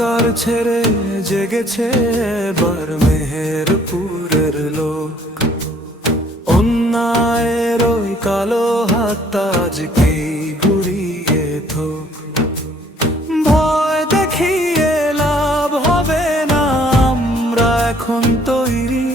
অহংকার ছেড়ে জেগেছে এবার মেহেরপুরের লোক। অন্যায়ের ওই কালো হাত আজকে ঘুরিয়ে থোক। ভয় দেখিয়ে লাভ হবে না, আমরা এখন তৈরি।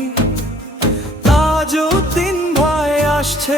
তাজউদ্দিন ভাই আসছে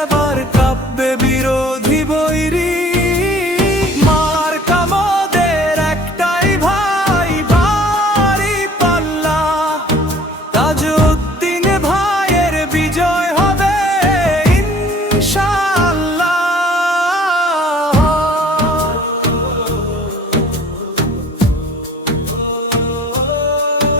এবার, কাব্যে বিরোধী বৈরী। মার্কা মোদের একটাই ভাই, বাড়ি পাল্লা। তাজউদ্দিন ভাইয়ের বিজয় হবে ইনশাআল্লাহ।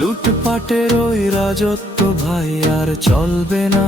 লুটপাটের ওই রাজত্ব ভাই আর চলবে না।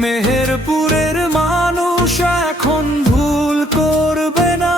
মেহেরপুরের মানুষ এখন ভুল করবে না।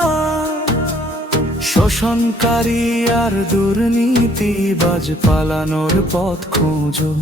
শোষণকারী আর দুর্নীতিবাজ পালানোর পথ খোঁজো।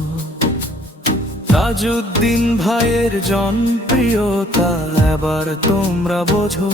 তাজউদ্দিন ভাইয়ের জনপ্রিয়তা এবার তোমরা বোঝো।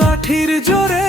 লাঠির জোরে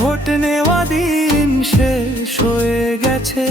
ভোট নেওয়া দিন শেষ হয়ে গেছে।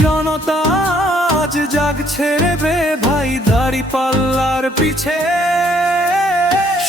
জনতা আজ জাগছে রে ভাই, দাঁড়িপাল্লার পিছে।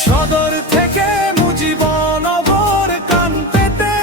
সদর থেকে মুজিবনগর কান পেতে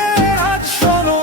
আজ শোনো।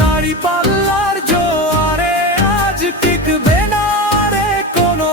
দাঁড়িপাল্লার জোয়ারে আজ টিকবে না রে কোনো।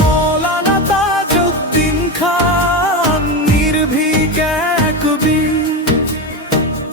মৌলানা তাজউদ্দিন খান নির্ভীক এক বীর,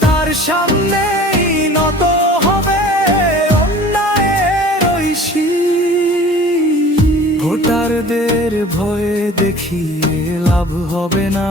তার সামনেই নত হবে অন্যায়ের ওই শির। ভোটারদের ভয়ে দেখিয়ে লাভ হবে না,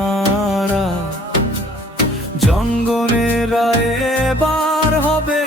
জনগণের রায়ে এবার হবে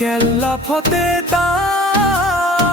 কেল্লা ফতে তার।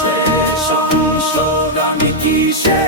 শেষ অংশগামী কিসে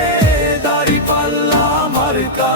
দাঁড়িপাল্লা মার্কা,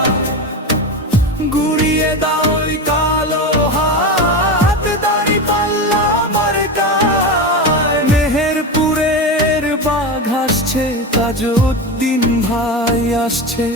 গুড়িয়ে দাও ওই কালো হাত দাঁড়িপাল্লা মার্কায়। মেহেরপুরের বাঘ আসছে, তাজউদ্দিন ভাই আসছে।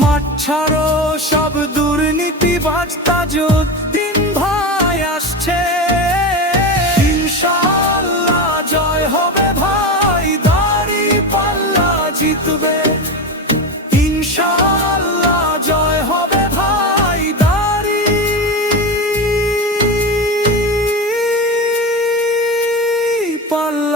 মাঠ ছাড়ো সব দুর্নীতিবাজ, তাজউদ্দিন